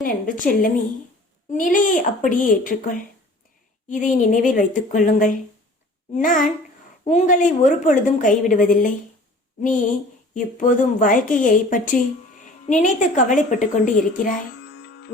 அன்பு செல்லமே, நிலையை அப்படியே ஏற்றுக்கொள். இதை நினைவில் வைத்துக் கொள்ளுங்கள். நான் உங்களை ஒரு பொழுதும் கைவிடுவதில்லை. நீ இப்போதும் வாழ்க்கையை பற்றி நினைத்து கவலைப்பட்டு கொண்டு இருக்கிறாய்.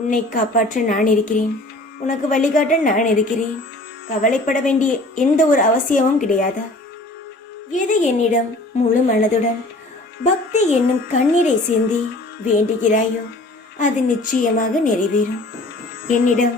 உன்னை காப்பாற்ற நான் இருக்கிறேன். உனக்கு வழிகாட்ட நான் இருக்கிறேன். கவலைப்பட வேண்டிய எந்த ஒரு அவசியமும் கிடையாது. எது என்னிடம் முழு மனதுடன் பக்தி என்னும் கண்ணீரை சிந்தி வேண்டுகிறாயோ அது நிச்சயமாக நிறைவேறும். என்னிடம்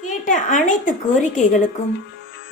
கேட்ட அனைத்து கோரிக்கைகளுக்கும்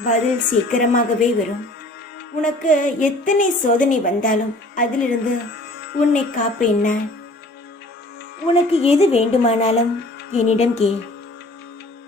பதில் சீக்கிரமாகவே வரும். உனக்கு எத்தனை சோதனை வந்தாலும் அதிலிருந்து உன்னை காப்பேன் நான். உனக்கு எது வேண்டுமானாலும் என்னிடம் கேள்.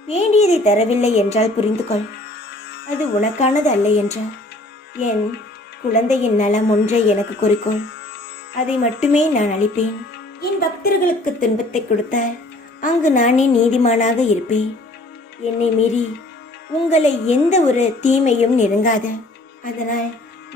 வேண்டியதை தரவில்லை என்றால் புரிந்து கொள், அது உனக்கானது அல்ல என்றால். என் குழந்தையின் நலம் ஒன்றை எனக்கு குறிக்கோள். அதை மட்டுமே நான் அளிப்பேன். என் பக்தர்களுக்கு துன்பத்தை கொடுத்தால் அங்கு நானே நீதிமானாக இருப்பேன். என்னை மீறி உங்களை எந்த ஒரு தீமையும் நெருங்காது. அதனால்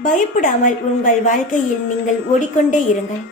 பயப்படாமல் உங்கள் வாழ்க்கையில் நீங்கள் ஓடிக்கொண்டே இருங்கள்.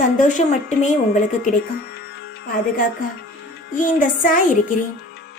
சந்தோஷம் மட்டுமே உங்களுக்கு கிடைக்கும். பாதுகாக்க இந்த சாய் இருக்கிறேன்.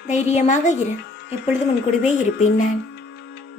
தைரியமாக இரு. எப்பொழுதும் உன் கூடவே இருப்பேன் நான்.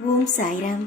ஓம் சாய்ராம்.